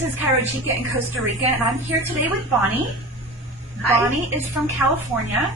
this is Chiropractic in Costa Rica, and I'm here today with Bonnie. Hi. Bonnie is from California,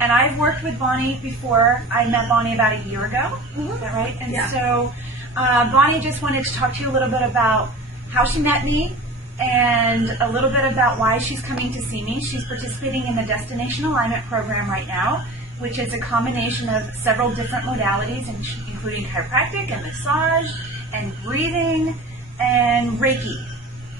and I've worked with Bonnie before. I met Bonnie about a year ago. Is that right? And Yeah. so Bonnie just wanted to talk to you a little bit about how she met me and a little bit about why she's coming to see me. She's participating in the Destination Alignment Program right now, which is a combination of several different modalities, including chiropractic and massage and breathing and Reiki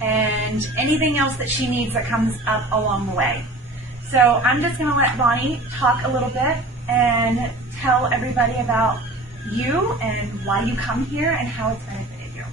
and anything else that she needs that comes up along the way. So I'm just going to let Bonnie talk a little bit and tell everybody about you and why you come here and how it's benefited you.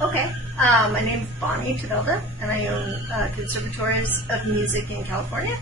Okay, my name is Bonnie Tavelda, and I own conservatories of music in California.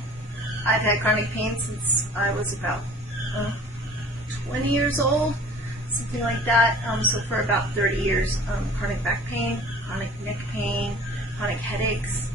I've had chronic pain since I was about 20 years old, something like that. So for about 30 years, chronic back pain, chronic neck pain, chronic headaches,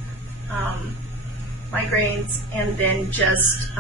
migraines, and then just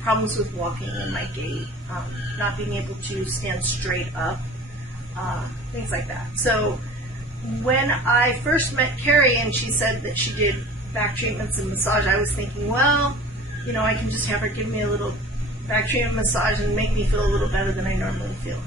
problems with walking and my gait, not being able to stand straight up, things like that. So when I first met Carrie and she said that she did back treatments and massage, I was thinking, well, you know, I can just have her give me a little back treatment massage and make me feel a little better than I normally feel.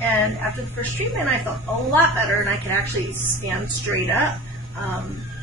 And after the first treatment, I felt a lot better and I could actually stand straight up.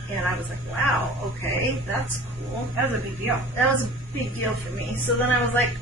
And I was like, wow, okay, that's cool. That was a big deal. That was a big deal for me. So then I was like,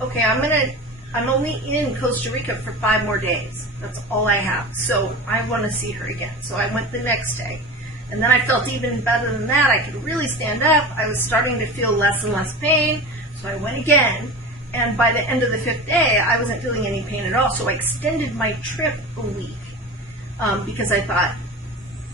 okay, I'm only in Costa Rica for 5 more days. That's all I have. So I want to see her again. So I went the next day. And then I felt even better than that. I could really stand up. I was starting to feel less and less pain. So I went again. And by the end of the 5th day, I wasn't feeling any pain at all. So I extended my trip a week because I thought,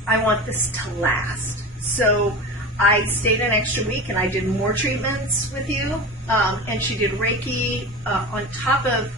I want this to last. So I stayed an extra week and I did more treatments with you. And she did Reiki on top of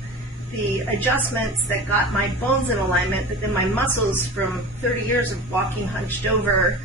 the adjustments that got my bones in alignment, but then my muscles from 30 years of walking hunched over,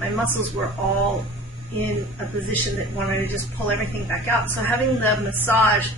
my muscles were all in a position that wanted to just pull everything back out. So having the massage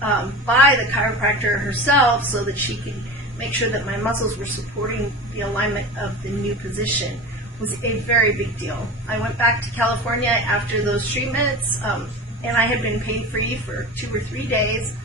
by the chiropractor herself so that she could make sure that my muscles were supporting the alignment of the new position was a very big deal. I went back to California after those treatments, and I had been pain-free for 2 or 3 days,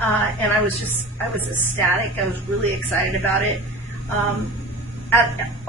and I was ecstatic. I was really excited about it.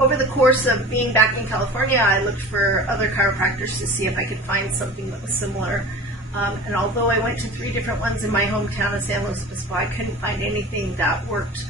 Over the course of being back in California, I looked for other chiropractors to see if I could find something that was similar. And although I went to 3 different ones in my hometown of San Luis Obispo, I couldn't find anything that worked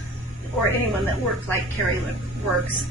or anyone that worked like Carrie works.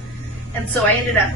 And so I ended up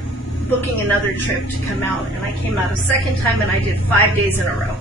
booking another trip to come out, and I came out a second time and I did 5 days in a row.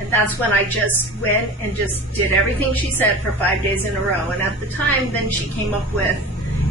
And that's when I just went and just did everything she said for 5 days in a row. And at the time, then she came up with,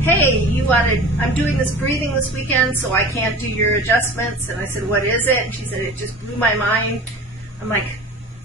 hey, I'm doing this breathing this weekend, so I can't do your adjustments. And I said, what is it? And she said, it just blew my mind. I'm like,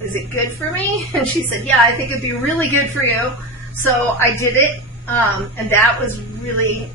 is it good for me? And she said, yeah, I think it'd be really good for you. So I did it. And that was really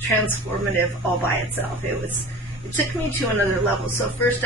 transformative all by itself. It took me to another level. So first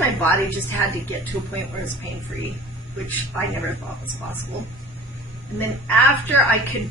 my body just had to get to a point where it was pain-free, which I never thought was possible. And then after I could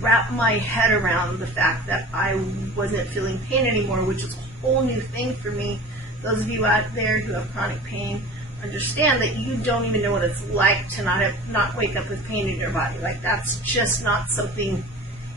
wrap my head around the fact that I wasn't feeling pain anymore, which is a whole new thing for me. Those of you out there who have chronic pain understand that you don't even know what it's like to not wake up with pain in your body. Like, that's just not something.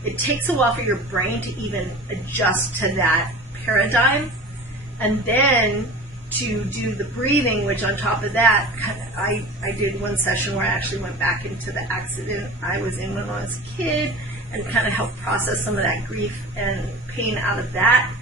It takes a while for your brain to even adjust to that paradigm, and then to do the breathing, which on top of that, I did one session where I actually went back into the accident I was in when I was a kid and kind of helped process some of that grief and pain out of that,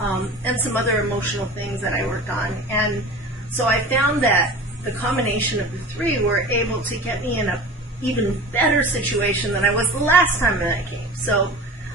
and some other emotional things that I worked on. And so I found that the combination of the 3 were able to get me in a even better situation than I was the last time that I came. So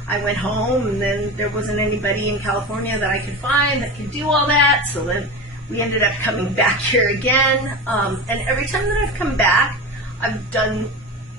I went home, and then there wasn't anybody in California that I could find that could do all that. So then we ended up coming back here again. And every time that I've come back, I've done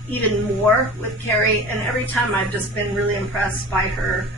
even more with Carrie. And every time I've just been really impressed by her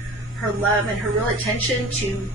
love and her real attention to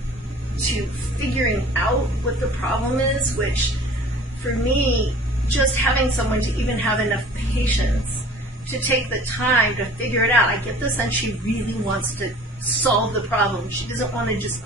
figuring out what the problem is, which for me, just having someone to even have enough patience to take the time to figure it out. I get the sense she really wants to solve the problem. She doesn't want to just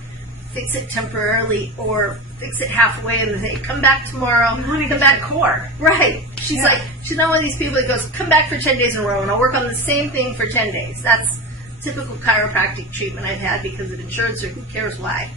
fix it temporarily or fix it halfway and say, come back tomorrow. You want to come back core. Right. She's like, she's not one of these people that goes, come back for 10 days in a row and I'll work on the same thing for 10 days. That's typical chiropractic treatment I've had because of insurance or who cares why.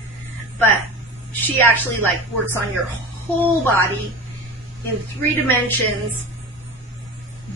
But she actually like works on your whole body in 3 dimensions,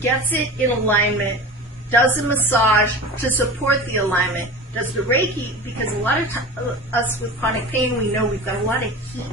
gets it in alignment, does a massage to support the alignment, does the Reiki, because a lot of us with chronic pain, we know we've got a lot of heat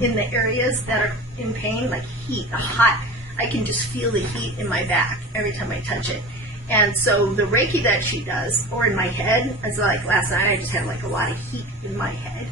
in the areas that are in pain, like heat, hot. I can just feel the heat in my back every time I touch it. And so the Reiki that she does, or in my head, as like last night I just had like a lot of heat in my head.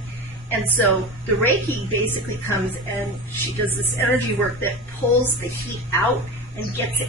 And so the Reiki basically comes and she does this energy work that pulls the heat out and gets it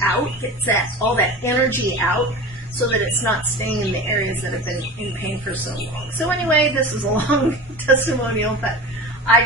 out, gets all that energy out so that it's not staying in the areas that have been in pain for so long. So anyway, this is a long testimonial, but I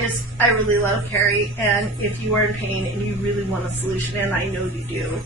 really love Carrie, and if you are in pain and you really want a solution, and I know you do,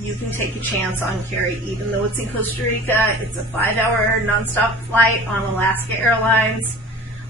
you can take a chance on Carrie, even though it's in Costa Rica. It's a 5-hour nonstop flight on Alaska Airlines.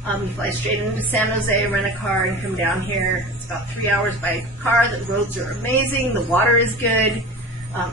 You fly straight into San Jose, rent a car, and come down here. It's about 3 hours by car. The roads are amazing. The water is good.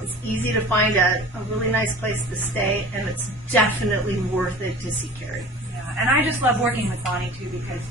It's easy to find a really nice place to stay, and it's definitely worth it to see Carrie. Yeah, and I just love working with Bonnie, too, because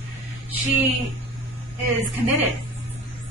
she is committed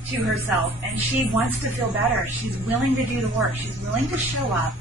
to herself, and she wants to feel better. She's willing to do the work. She's willing to show up,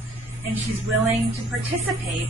and she's willing to participate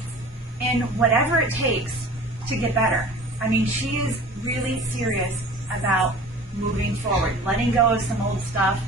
in whatever it takes to get better. I mean, she is really serious about moving forward, letting go of some old stuff,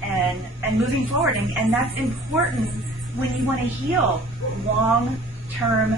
and moving forward. And that's important when you want to heal long-term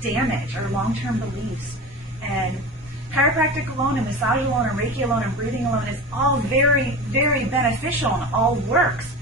damage or long-term beliefs. And chiropractic alone and massage alone and Reiki alone and breathing alone is all very, very beneficial and all works.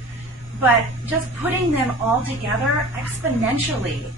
But just putting them all together exponentially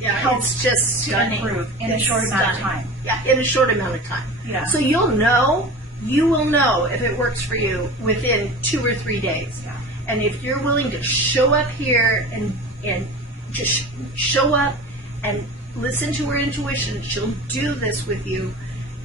helps just to improve in a short amount of time. Yeah, in a short amount of time. Yeah. So you will know if it works for you within 2 or 3 days. Yeah. And if you're willing to show up here and just show up and listen to her intuition, she'll do this with you.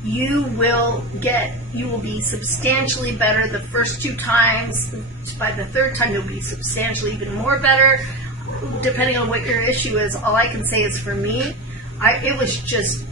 You will be substantially better the first 2 times. By the 3rd time, you'll be substantially even more better, depending on what your issue is. All I can say is for me, it was just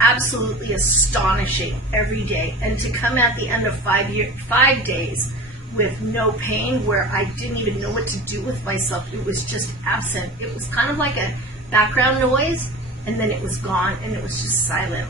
absolutely astonishing every day. And to come at the end of 5 days with no pain, where I didn't even know what to do with myself, it was just absent. It was kind of like a background noise, and then it was gone, and it was just silent.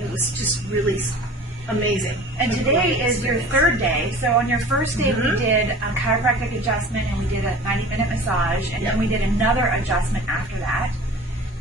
It was just really amazing. And today is your 3rd day. So on your first day, we did a chiropractic adjustment, and we did a 90-minute massage, and then we did another adjustment after that.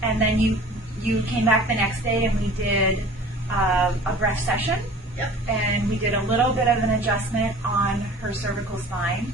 And then you came back the next day, and we did a breath session. Yep. And we did a little bit of an adjustment on her cervical spine.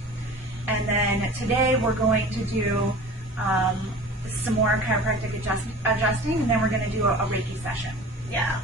And then today we're going to do some more chiropractic adjusting, and then we're going to do a Reiki session. Yeah,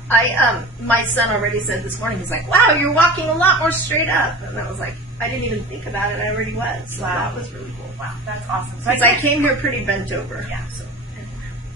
my son already said this morning, he's like, wow, you're walking a lot more straight up. And I was like, I didn't even think about it, I already was. So that was really cool. Wow, that's awesome. Because I came here pretty bent over. Yeah.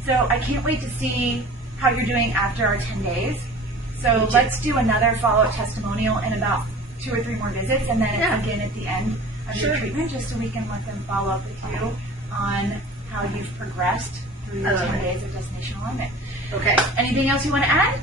So I can't wait to see how you're doing after our 10 days. So let's do another follow-up testimonial in about 2 or 3 more visits, and then again at the end of your treatment, just so we can let them follow up with you on how you've progressed through your 10 days of destination alignment. Okay. Anything else you want to add?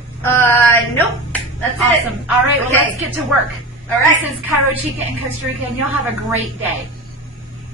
Nope. That's awesome. it. All right, well, let's get to work. All right. This is Chiro Chica in Costa Rica, and you'll have a great day.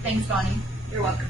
Thanks, Bonnie. You're welcome.